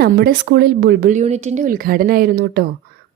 നമ്മുടെ സ്കൂളിൽ ബുൾബുൾ യൂണിറ്റിൻ്റെ ഉദ്ഘാടനമായിരുന്നു കേട്ടോ.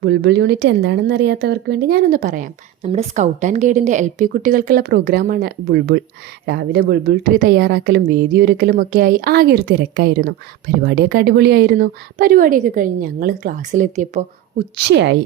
ബുൾബുൾ യൂണിറ്റ് എന്താണെന്ന് അറിയാത്തവർക്ക് വേണ്ടി ഞാനൊന്ന് പറയാം. നമ്മുടെ സ്കൗട്ട് ആൻഡ് ഗൈഡിൻ്റെ LP കുട്ടികൾക്കുള്ള പ്രോഗ്രാമാണ് ബുൾബുൾ. രാവിലെ ബുൾബുൾ ട്രീ തയ്യാറാക്കലും വേദിയൊരുക്കലും ഒക്കെയായി ആകെ ഒരു തിരക്കായിരുന്നു. പരിപാടിയൊക്കെ അടിപൊളിയായിരുന്നു. പരിപാടിയൊക്കെ കഴിഞ്ഞ് ഞങ്ങൾ ക്ലാസ്സിലെത്തിയപ്പോൾ ഉച്ചയായി.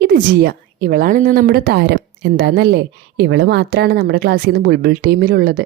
ഇത് ജിയ, ഇവളാണ് ഇന്ന് നമ്മുടെ താരം. എന്താണെന്നല്ലേ, ഇവൾ മാത്രമാണ് നമ്മുടെ ക്ലാസ്സിൽ നിന്ന് ബുൾബുൾ ടീമിലുള്ളത്.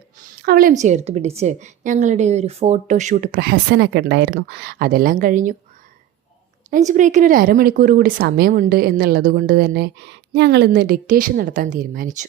അവളെയും ചേർത്ത് പിടിച്ച് ഞങ്ങളുടെ ഒരു ഫോട്ടോഷൂട്ട് പ്രഹസനമൊക്കെ ഉണ്ടായിരുന്നു. അതെല്ലാം കഴിഞ്ഞു. ലഞ്ച് ബ്രേക്കിന് ഒരു അരമണിക്കൂർ കൂടി സമയമുണ്ട് എന്നുള്ളത് കൊണ്ട് തന്നെ ഞങ്ങളിന്ന് ഡിക്റ്റേഷൻ നടത്താൻ തീരുമാനിച്ചു.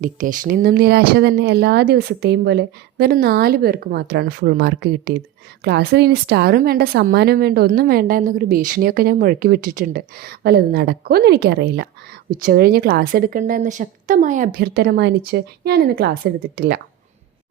ഡിക്റ്റേഷൻ ഇന്നും നിരാശ തന്നെ. എല്ലാ ദിവസത്തെയും പോലെ വെറും 4 പേർക്ക് മാത്രമാണ് ഫുൾ മാർക്ക് കിട്ടിയത്. ക്ലാസ്സിൽ ഇനി സ്റ്റാറും വേണ്ട, സമ്മാനവും വേണ്ട, ഒന്നും വേണ്ട എന്നൊരു ഭീഷണിയൊക്കെ ഞാൻ മുഴക്കി വിട്ടിട്ടുണ്ട്. വല്ലത് നടക്കുമെന്ന് എനിക്കറിയില്ല. ഉച്ച കഴിഞ്ഞ് ക്ലാസ് എടുക്കേണ്ട എന്ന ശക്തമായ അഭ്യർത്ഥന മാനിച്ച് ഞാനിന്ന് ക്ലാസ് എടുത്തിട്ടില്ല.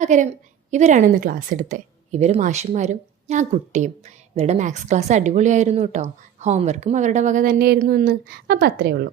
പകരം ഇവരാണിന്ന് ക്ലാസ് എടുത്തത്. ഇവർ മാഷന്മാരും ഞാൻ കുട്ടിയും. ഇവരുടെ മാത്സ് ക്ലാസ് അടിപൊളിയായിരുന്നു കേട്ടോ. ഹോംവർക്കും അവരുടെ വക തന്നെയായിരുന്നു ഇന്ന്. അപ്പം അത്രയേ ഉള്ളൂ.